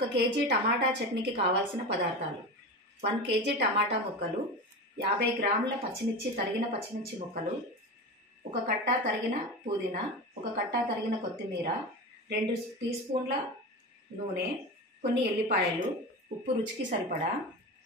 1 KG టమాటా చట్నీకి కావాల్సిన పదార్థాలు: 1 కేజీ టమాటా ముక్కలు, 50 గ్రాముల పచ్చిమిర్చి తరిగిన పచ్చిమిర్చి ముక్కలు, 1 కట్ట తరిగిన పుదీనా, 1 కట్ట తరిగిన కొత్తిమీర, 2 టీ స్పూన్ల నూనె, కొన్ని ఎల్లిపాయలు, ఉప్పు రుచికి సరిపడా,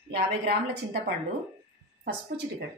50 గ్రాముల చింతపండు, పసుపు చిటికెడు.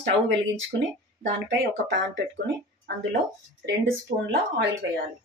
స్టవ్ వెలిగించుకుని దానిపై ఒక పాన్ పెట్టుకుని అందులో 2 స్పూన్ల ఆయిల్ వేయాలి.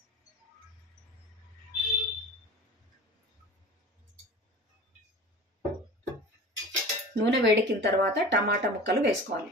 నూనె వేడెక్కిన తర్వాత టమాటా ముక్కలు వేసుకోవాలి.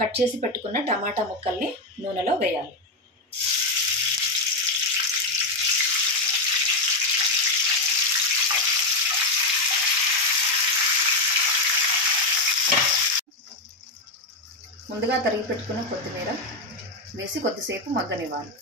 కట్ చేసి పెట్టుకున్న టమాటా ముక్కల్ని నూనెలో వేయాలి. ముందుగా తరిగి పెట్టుకున్న కొత్తిమీర వేసి కొద్దిసేపు మగ్గనివ్వాలి.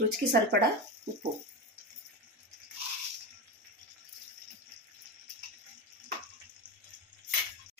రుచికి సరిపడా ఉప్పు,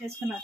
వేసుకున్న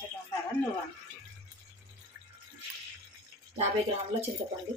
50 గ్రాముల చింతపండు,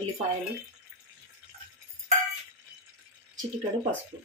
ఉల్లిపాయలు, చిటికెడు పసుపు,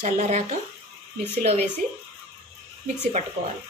చల్లారాక మిక్సీలో వేసి మిక్సీ పట్టుకోవాలి.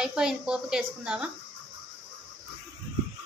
అయిపోయింది. పోపుకి వేసుకుందామా?